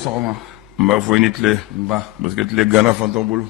sɔgɔma. N b'a fɔ i ni tile. Nba. Parce que tile gana fantɔn bolo.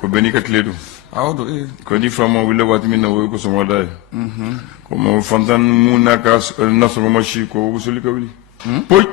Ko bɛɛ n'i ka tile don. Awɔ don ko ni fa ma wuli waati min na o ye ko sɔgɔmada ye. Ko fantan mun n'a ka nasɔngɔ si ko wusuli ka wuli. Poyi.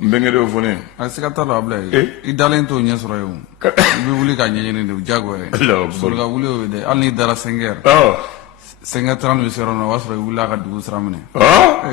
N bɛnkɛ de y'o fɔ ne ye. A siga t'a la Abulaye. I dalen t'o ɲɛ sɔrɔ ye o. I bɛ wuli ka ɲɛɲini de o diyagoya ye. Sɔrɔ ka wuli o ye dɛ hali n'i dara 5 heures. 5h30 bɛ se yɔrɔ min na o b'a sɔrɔ i wulila ka dugu sira minɛ.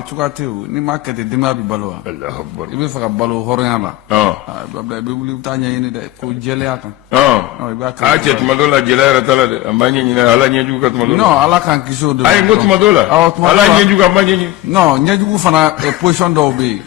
Cogoya tɛ o n'i m'a kɛ ten denbaya bɛ balo wa. I bɛ fɛ ka balo hɔrɔnya la. Abulaye i bɛ wuli i bɛ taa ɲɛɲini dɛ ko jɛlenya kan. I b'a kɛ. Cɛ tuma dɔw la jɛlenya yɛrɛ t'a la dɛ an b'a ɲɛɲini ala ɲɛjugu ka tuma dɔw la. Non ala k'an kisi o de ma. Ayi n ko tuma dɔw la. Ala ɲɛjugu an b'a ɲɛɲini. Non ɲɛjugu fana position dɔw bɛ yen.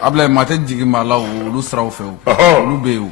Abulaye maa tɛ jigin maa la olu siraw fɛ o. Olu bɛ yen o.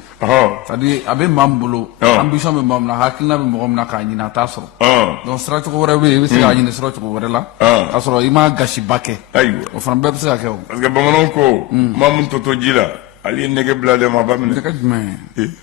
C'est-à-dire a bɛ maa min bolo. Ambition bɛ maa min na hakilina bɛ mɔgɔ min na k'a ɲini a t'a sɔrɔ. Donc sira cogo wɛrɛ bɛ yen i bɛ se k'a ɲini sira cogo wɛrɛ la. K'a sɔrɔ i ma gasiba kɛ. Ayiwa. O fana bɛɛ bɛ se ka kɛ o. Parce que bamananw ko maa min tɔtɔ ji la hali nɛgɛ bila dɛ ma b'a minɛ. Nɛgɛ jumɛn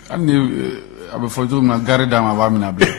hali ni a bɛ fɔ cogo min na gari d'a ma a b'a minɛ a bilen.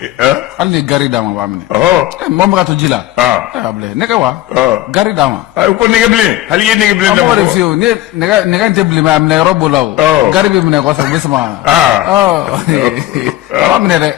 Hali ni gari d'a ma a b'a minɛ. Mɔgɔ min ka to ji la. Abulaye nɛgɛ wa. Gari d'a ma. Ko nɛgɛ bilen hali i ye nɛgɛ bilen d'a ma. A b'o de f'i ye o ni nɛgɛ in tɛ bilen mɛ a minɛ yɔrɔ b'o la o. Gari bɛ minɛ kɔfɛ u bɛ sama. A b'a minɛ dɛ.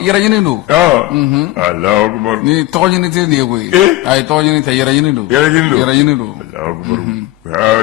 Yɛrɛ ɲini don. Alahu akibaru. Ni tɔgɔ ɲini tɛ nin ye koyi. Ayi tɔgɔ ɲini tɛ yɛrɛ ɲini don. Yɛrɛ ɲini don. Yɛrɛ ɲini don. Alahu akibaru.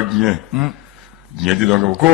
Diɲɛ. Diɲɛ ti dɔn ko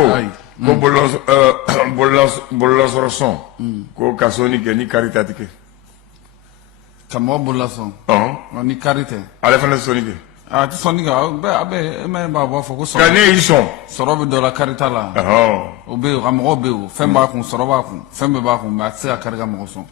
bololasɔrɔ sɔn ko ka sɔnni kɛ ni kari ta ti kɛ. Ka mɔgɔ bolola sɔn. Ni kari tɛ. Ale fana sɔnni kɛ. A tɛ sɔnni kɛ a bɛ e ma b'a fɔ ko sɔrɔ. Nka ne y'i sɔn. Sɔrɔ bɛ dɔ la kari t'a la. O bɛ yen a mɔgɔ bɛ yen fɛn b'a kun sɔrɔ b'a kun fɛn bɛɛ b'a kun mɛ a tɛ se ka kari ka mɔgɔ sɔn.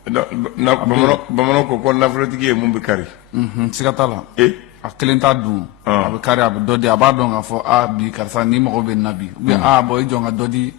Bamananw ko nafolotigi ye mun bɛ kari. Siga t'a la. A kelen t'a dun a bɛ kari a bɛ dɔ di a b'a dɔn k'a fɔ bi karisa ni mago bɛ na bi ou bien bɔn i jɔn ka dɔ di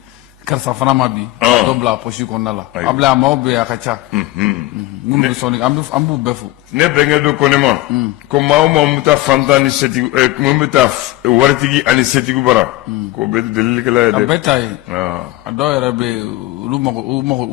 karisa fana ma bi dɔ bila a poche kɔnɔna la Abulaye a mago bɛ a ka ca minnu bɛ sɔnni an b'u bɛɛ fo. Ne bɛnkɛ dɔ ko ne ma ko maa o maa mun bɛ taa fantan ni setigi mun bɛ taa waritigi ani setigi bara k'o bɛ delilikɛla ye dɛ. A bɛɛ ta ye a dɔw yɛrɛ bɛ yen u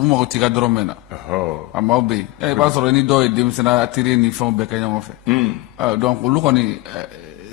mago t'i ka dɔrɔn mɛn na a mago bɛ yen i b'a sɔrɔ ni dɔw ye denmisɛnninya teri ni fɛnw bɛɛ kɛ ɲɔgɔn fɛ donc olu kɔni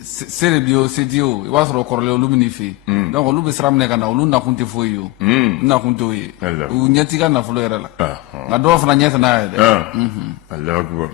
se de bi o se t'i ye o i b'a sɔrɔ kɔrɔlen olu bɛ n'i fɛ yen donc olu bɛ sira minɛ ka na olu nakun tɛ foyi ye o nakun t'o ye u ɲɛ t'i ka nafolo yɛrɛ la nka dɔw fana ɲɛ tɛ n'a ye dɛ. Alahu akibaru.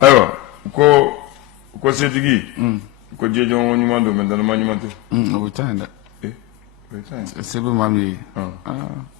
Ayiwa ko setigi ko jɛɲɔgɔn ɲuman don mɛ danama ɲuman tɛ. O bɛ taa yen dɛ se bɛ maa min ye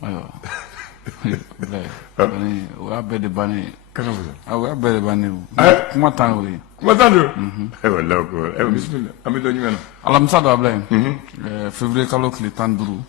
ayiwa o y'a bɛɛ de bannen ye. O y'a bɛɛ de bannen o kuma t'an y'o ye. Kuma t'an don. Ayiwa Alahu akibaru ayiwa bisimila an bɛ dɔ jumɛn na. Alamisa don Abulaye février kalo tile 15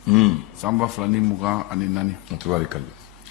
san 2024. Tubarikala.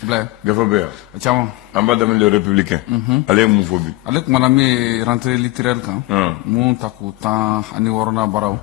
Abulaye gafe bɛ yan. A caman. An b'a daminɛ le républicain ale ye mun fɔ bi. Ale kumana min ye rentrée littéraire kan mun ta k'o 16nan baaraw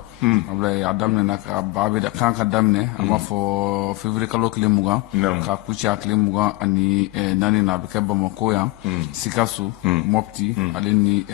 Abulaye a daminɛna ka ba bɛ kan ka daminɛ an b'a fɔ février kalo tile 20 ka kucɛ a tile 24 na a bɛ kɛ Bamako yan Sikaso Mopti ale ni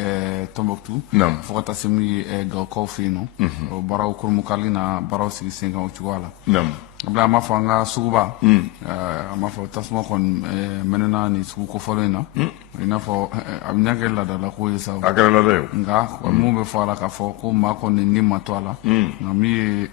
Tombouctou fo ka taa se min ye Gawokaw fɛ yen nɔ o baaraw kurumukali na baaraw sigi sen kan o cogoya la. Abulaye an b'a fɔ an ka suguba an b'a fɔ tasuma kɔni mɛnɛna nin sugu kofɔlen in na i n'a fɔ a bɛ ɲɛ kɛ laadala ko ye sa. A kɛra laada ye. Nka mun bɛ fɔ a la k'a fɔ ko maa kɔni ni ma to a la nka min ye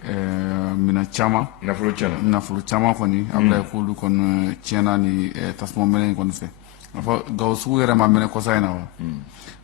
minɛn caman nafolo caman kɔni Abulaye k'olu kɔni tiɲɛna ni tasuma mɛnɛ in kɔni fɛ a fɔ Gawusugu yɛrɛ ma mɛnɛ kɔsa in na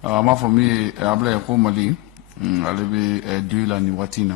wa an b'a fɔ min ye Abulaye ko Mali ale bɛ deuil la nin waati in na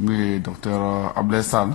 min ye docteur Abulaye Sall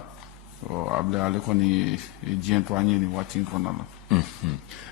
Abulaye ale kɔni diɲɛ to an ye nin waati in kɔnɔna la.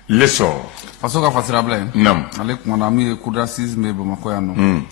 Leçon. Faso ka fasira Abulaye. Ale kumana min ye cour d'assises bɛ Bamako yan nɔ.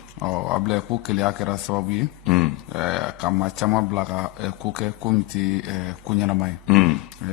Abulaye ko keleya kɛra sababu ye ka maa caman bila ka ko kɛ ko min tɛ ko ɲɛnama ye.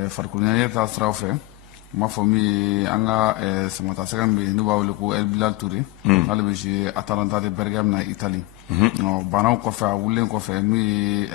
Farikolo ɲɛnajɛ ta siraw fɛ n b'a fɔ min ye an ka samata sɛgɛ min bɛ yen n'u b'a wele ko El Bilal Touré ale bɛ jouer Atalanta de Bergame na Italie. Banaw kɔfɛ a wulilen kɔfɛ min ye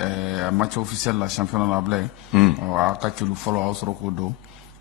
match officiel la championnat la Abulaye a ka celu fɔlɔ a y'o sɔrɔ k'o don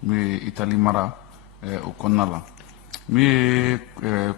min ye Italie mara o kɔnɔna la min ye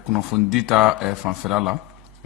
kunnafoni di ta fanfɛla la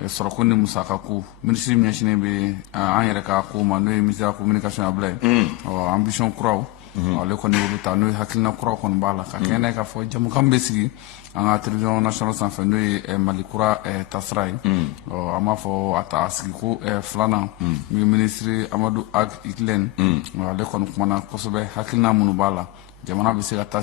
sɔrɔko ni musaka ko minisiri min ɲɛsinnen bɛ an yɛrɛ ka ko ma n'o ye ministère de la communication Abulaye ambition kuraw ale kɔni olu ta n'o ye hakilina kura kɔni b'a la ka kɛ n'a ye k'a fɔ jamukan bɛ sigi an ka télévision nationale sanfɛ n'o ye Mali kura taasira ye an b'a fɔ a sigi ko filanan min ye ministre Amadu Ag Iklén ale kɔni kumana kosɛbɛ hakilina minnu b'a la jamana bɛ se ka taa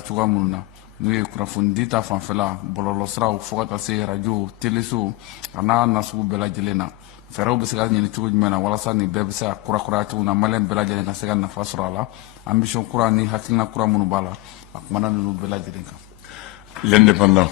cogoya minnu na n'o ye kunnafoni di ta fanfɛla bɔlɔlɔsiraw fo ka taa se radio teleso a n'a nasugu bɛɛ lajɛlen na fɛɛrɛw bɛ se ka ɲini cogo jumɛn na walasa nin bɛɛ bɛ se ka kurakuraya cogo na maliyɛn bɛɛ lajɛlen ka se ka nafa sɔrɔ a la ambition kura ni hakilina kura minnu b'a la a kumana ninnu bɛɛ lajɛlen kan. L'indépendant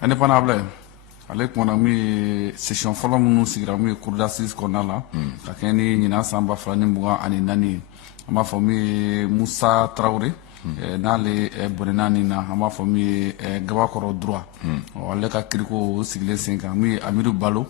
Ablaye ale kumana min ye session fɔlɔ minnu sigira min ye cour d'assises kɔnɔna la ka kɛ ni ɲinan san 2024 ye an b'a fɔ min ye Musa Tarawele n'ale bɔnɛna nin na an b'a fɔ min ye Gabakɔrɔ droit ale ka kiriko o sigilen sen kan min ye Amidu Balo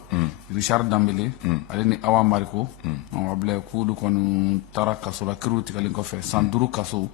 Richard Dambele ale ni Awa Mariko Ablaye k'olu kɔni taara kaso la kiriw tigɛlen kɔfɛ san 5 kaso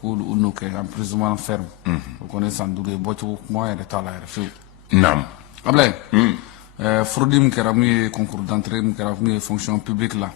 k'olu n'o kɛ emprisonnement ferme o kɔni ye san 5 ye bɔcogo kuma yɛrɛ t'a la yɛrɛ fewu. Naam. Ablaye fraude min kɛra min ye concours d'entrée min kɛra min ye fonction publique la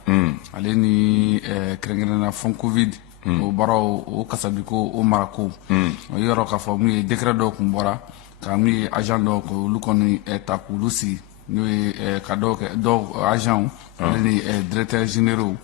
ale ni kɛrɛnkɛrɛnnenya fond covid o baaraw o kasabiko o marako o yɔrɔ k'a fɔ min ye décret dɔw kun bɔra ka min ye agent dɔw ko olu kɔni ta k'olu sigi n'o ye ka dɔw kɛ dɔw agent ale ni directeur généraux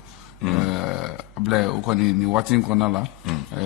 Ablaye o kɔni nin waati in kɔnɔna la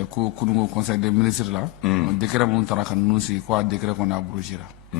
ko kununko conseil des ministres la décret minnu taara ka ninnu sigi ko a décret kɔni abrogera o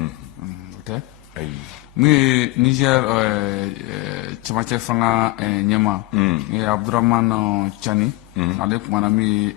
tɛ min ye Niger cɛmancɛ fanga ɲɛma ye Abdurahmane Tiani ale kumana min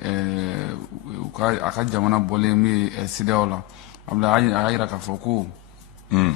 a ka jamana bɔlen min ye CEDEAO la Ablaye a y'a yira k'a fɔ ko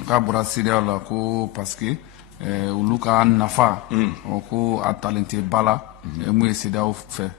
k'a bɔra CEDEAO la ko parce que olu ka nafa ko a talen tɛ ba la mun ye CEDEAO fɛ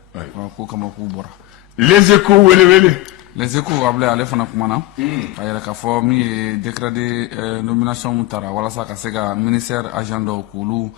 ko kama k'u bɔra. Les Échos wele Les Échos Ablaye ale fana kumana a yɛrɛ k'a fɔ min ye décret de nomination mun taara walasa ka se ka ministère agent dɔw k'olu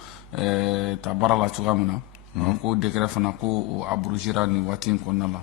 ta baara la cogoya min na ko décret fana ko o abrogera nin waati in kɔnɔna la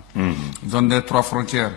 zone des 3 frontières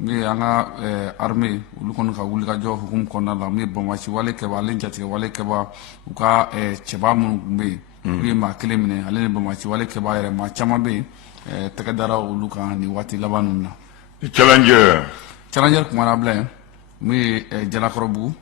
min ye an ka armée olu kɔni ka wulikajɔ hukumu kɔnɔna la min ye bɔnbasi wale kɛba ale jatigɛ wale kɛba u ka cɛba minnu tun bɛ yen olu ye maa kelen minɛ ale ni bɔnbasi wale kɛba yɛrɛ maa caman bɛ yen tɛgɛ dara olu kan nin waati laban ninnu na. Challenger kumana Ablaye min ye Jalakɔrɔbugu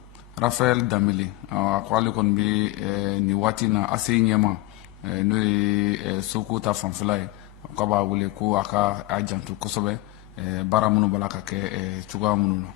Raphaël Dambele a ko ale kɔni bɛ nin waati na ACI ɲɛma n'o ye Soko ta fanfɛla ye k'a b'a wele ko a ka a janto kosɛbɛ baara minnu b'a la ka kɛ cogoya minnu na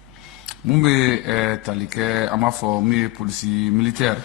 mun bɛ tali kɛ an b'a fɔ min ye polisi militaire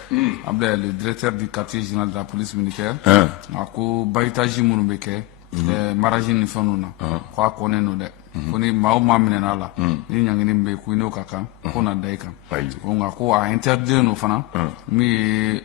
Ablaye le directeur du quartier général de la police militaire a ko bayitage minnu bɛ kɛ maraji ni fɛnw na ko a kɔnnen don dɛ ko ni maa o maa minɛna la ni ɲangini bɛ yen ko n'o ka kan ko na da i kan nka ko a interdit no fana min ye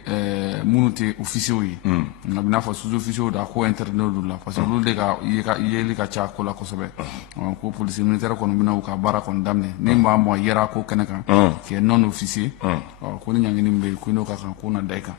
minnu tɛ officiers ye a bɛ n'a fɔ sous officiers da ko interdit do la parce que olu de ka yeli ka ca ko la kosɛbɛ ko polisi militaire kɔni bɛna u ka baara kɔni daminɛ ni maa mɔgɔ yera ko kɛnɛ kan kɛ non officier ko ni ɲangini bɛ yen ko n'o ka kan ko na da i kan.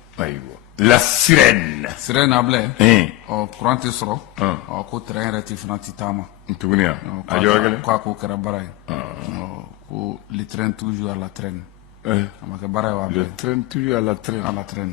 La sirène Ablaye courant tɛ sɔrɔ ko terrain yɛrɛ tɛ fana tɛ taama tuguni ko kɛra baara ye ko le train toujours à la traîne a ma kɛ baara ye le train toujours à la traîne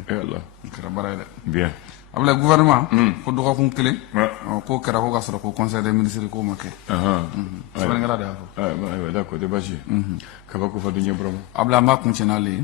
kɛra baara ye dɛ. Bien Ablaye gouvernement ko dɔgɔkun kelen ko kɛra ko ka sɔrɔ ko conseil des ministres k'o ma kɛ sɛbɛnnikɛla de y'a fɔ d'accord tɛ baasi ye kabako fɔ duɲɛ bɔrɔma Ablaye an b'a kuncɛ n'ale ye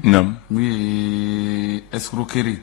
min ye escroquerie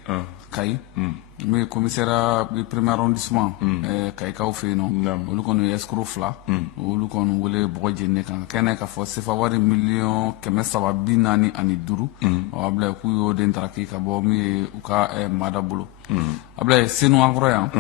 Kayi min ye commissariat premier arrondissement Kayikaw fɛ yen nɔ olu kɔni ye escroc 2 olu kɔni wele bɔgɔ jeninen kan ka kɛnɛ k'a fɔ sefa wari miliyɔn 345 Ablaye k'u y'o de ntaraki ka bɔ min ye u ka maada bolo Ablaye senu an kɔrɔ yan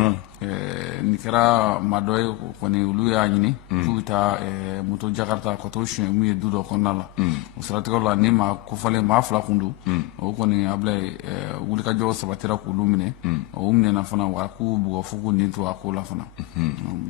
nin kɛra maa dɔ ye kɔni olu y'a ɲini k'u bɛ taa moto jakarta ka t'o suɲɛ min ye du dɔ kɔnɔna la o siratigɛw la ni maa kofɔlen maa 2 kun don o kɔni Ablaye wulikajɔ sabatira k'olu minɛ o minɛna fana wa k'u bugɔ fo k'u nin to a ko la fana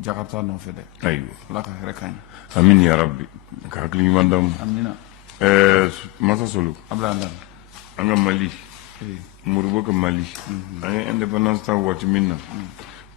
jakarta nɔfɛ dɛ Ala ka hɛrɛ k'an ye amin ya rabbi ka hakili ɲuman d'an ma amina Masa Solo Ablaye an ka Mali Moribo ka Mali an ye indépendance ta waati min na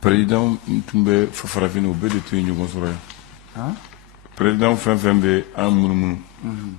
président tun bɛ farafinna o bɛɛ de tun ye ɲɔgɔn sɔrɔ yan président fɛn fɛn bɛ an munumunu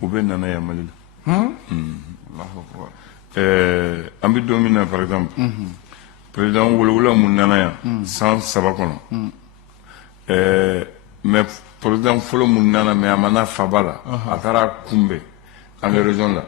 o bɛ nana yan Mali la an bɛ don min na par exemple président wolowula mun nana yan san 3 kɔnɔ mais président folo mun nana mais amana fabala atara kumbe en région là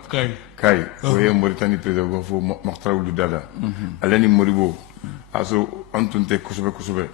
kai oye Mauritanie président go fo Mokhtar Ould Dada alani Moribo aso antunte kosobe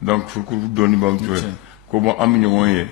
donc furku doni bam tuwe ko bon am ñongo ye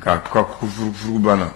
ka furku bana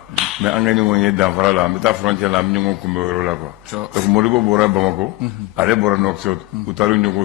mais anga ñongo ye dans voilà la meta frontière la am ñongo kumbe woro la quoi donc Moribo bora Bamako ale bora Nouakchott utaru ñongo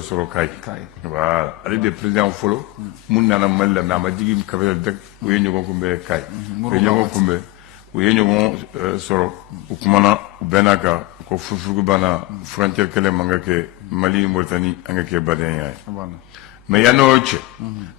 soro kai voilà ale de président folo mun nana malla na ma jigi kabel dek oye ñongo kumbe kai ñongo kumbe oye ñongo soro ukumana benaka ko furku bana frontière kele manga ke Mali Mauritanie anga ke baden yaay mais yanoche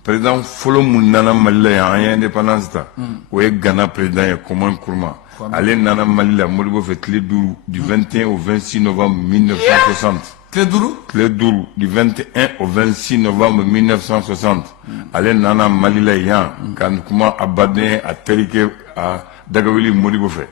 président folo mun nana Mali ya en indépendance ta oye Ghana président ya comment Nkrumah ale nana Mali la Modibo fait clé douru du 21 au 26 novembre 1960 clé douru du 21 au 26 novembre 1960 ale nana Mali la ya kan kuma abaden a terike a Dagawili Modibo fait.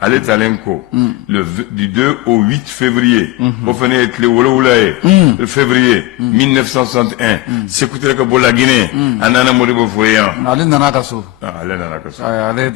Allez Talenko, du 2 au 8 février, au fenêtre le Woloulaye, le février 1961, s'écouter que pour la Guinée, Anana Modibo Foyan. Allez Nanakaso. Allez Nanakaso. Allez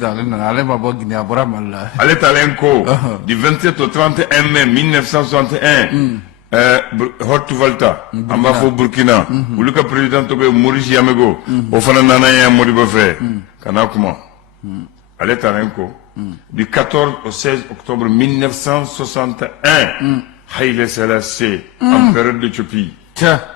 Babo Guinée, Aboramal. Allez Talenko, du 27 au 31 mai 1961. Hortu Volta, Ambafo Burkina, ou le président Togo Maurice Yamego, au Fananana Modibo fait. Kanakuma. Allez Tarenko, du 14 au 16 octobre 1961, Haïlé Selassie, empereur d'Éthiopie.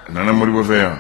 Nana Modibo Féan.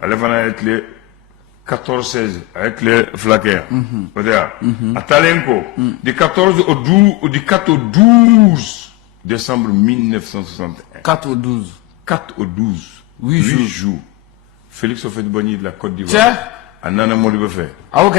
Allez Fana avec les 14-16, avec les flaqueurs. À Talenko, du 14 au 12, ou du 4 au 12 décembre 1961. 4 au 12. 4 au 12. 8 jours. Félix Houphouët-Boigny de la Côte d'Ivoire. À Nana Modibo Féan. Ah, ok.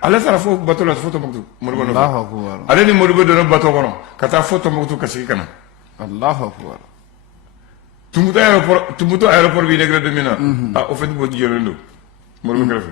Allez faire la bateau la photo Tombouctou. Allez ni Modibo de notre bateau kono. Kata photo Tombouctou kasiki kana. Allahu Akbar. Tombouctou aéroport bi negre de Mina. Ah au fait bo jëlendo. Modibo greffe.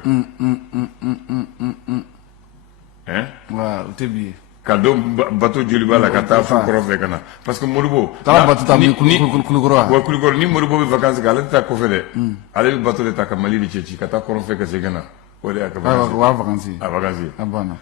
Hein? Wa tebi. Kado bateau joli bala kata fu koro fe kana. Parce que Modibo ta bateau ta mi kulikoro. Wa kulikoro ni Modibo be vacances gala ta ko fede. Allez bateau de ta kamali di ceci kata koro fe kasiki kana. Vacances.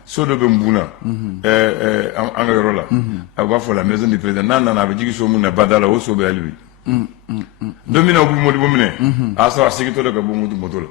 So de Bembuna, Angarola, avoir fait la maison du président, Nana avait dit que son n'a pas dans la hausse au lui. Domino Modibo, à sa sécurité de Gabon Moto,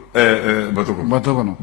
Batokono.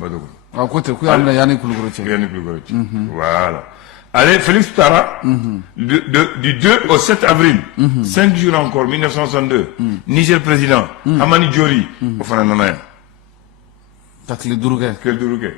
À côté, Yannick voilà. Allez, Félix Tara, du 2 au 7 avril, 5 jours encore, 1962, Niger président, Hamani Diori, au Fananana. Quel Duruke.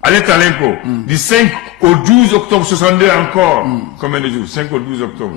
Allez Talenko, du 5 au 12 octobre 62 encore. Combien de jours? 5 au 12 octobre.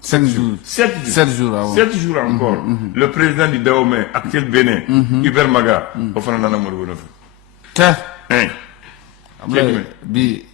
5 jours. 7 jours. 7 jours encore. Le président du Dahomey, actuel Bénin, Hubert Maga, au Fananana Modibo. Tiens. Bi,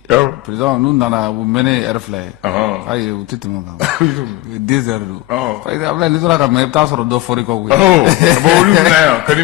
président, nous n'avons mené Airfly. Aïe, vous êtes mon gars. 10 heures. Par exemple, nous avons même temps sur le dos forico. Oh, bon, nous n'avons pas de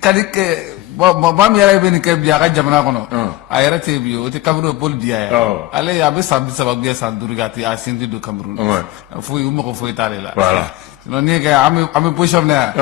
Kadi ke bam yara be ni ke biya ka jamana kono a yara te biyo o te Cameroun bol biya ale ya be sabbi sababu sa durgati a sindi do Cameroun fo yumo ko fo tale la voilà no ni ke ame position na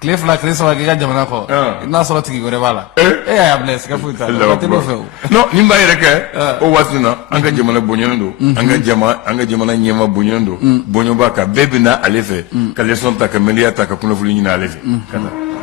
clé fla clé so ga jamana ko na so tigi gore bala ya bless ka fo tale te bo fe no ni mbaye rek o wasina anga jamana bonyondo anga jamana nyema bonyondo bonyo baka bebina alefe ka leson ta ka melia ta ka kuno fuli ni na alefe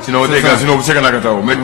sinon sinon vous savez mais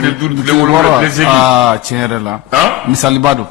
tiens là misali bado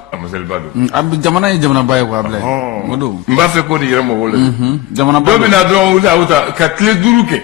ab jamana e jamana baye ko able modo mba fe ko ni yero mo wala jamana bado na don uta ka clé duruke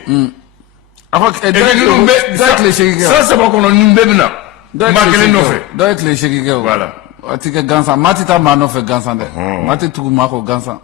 afa da clé sheki ça ba ko no nimbebna mba kele no fe da clé sheki voilà atika gansa matita ma no fe gansa de mati tugu ma ko gansa